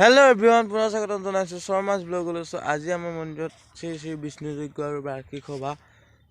Hello' everyone, পুনৰ স্বাগতম জনাইছোঁ শৰ্মাছ ব্লগলৈ। চ' আজি আমাৰ মন্দিৰত শ্ৰী শ্ৰী বিষ্ণুযজ্ঞ আৰু বাৰ্ষিক সভা।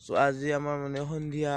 চ' আজি আমাৰ সন্ধিয়া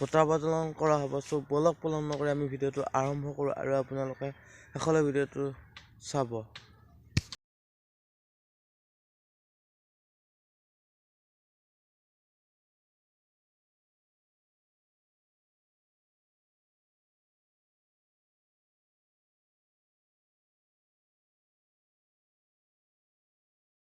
বঁটা প্ৰদান কৰা হ'ব। চ' বলক পলম নকৰি আমি ভিডিঅ'টো আৰম্ভ কৰোঁ আৰু আপোনালোকে শেষলৈ ভিডিঅ'টো চাব।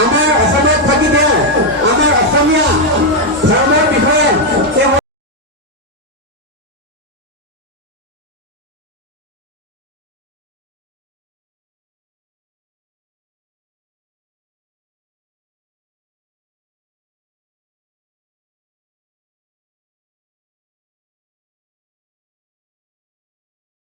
আমাৰ অসমত থাকিলে আমাৰ অসমীয়া ধৰ্মৰ বিষয়ে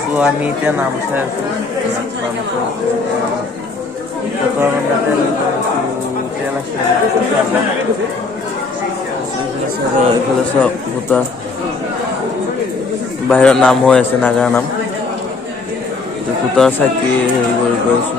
চ' আমি এতিয়া নাম চাই আছোঁ। নামটো তেল আছে, এইফালে চব ভোটা বাহিৰত নাম হৈ আছে, নাগাৰ নাম। ভোটাৰ চাকি হেৰি কৰি গৈ আছোঁ।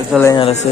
এইফালে ইয়াত আছে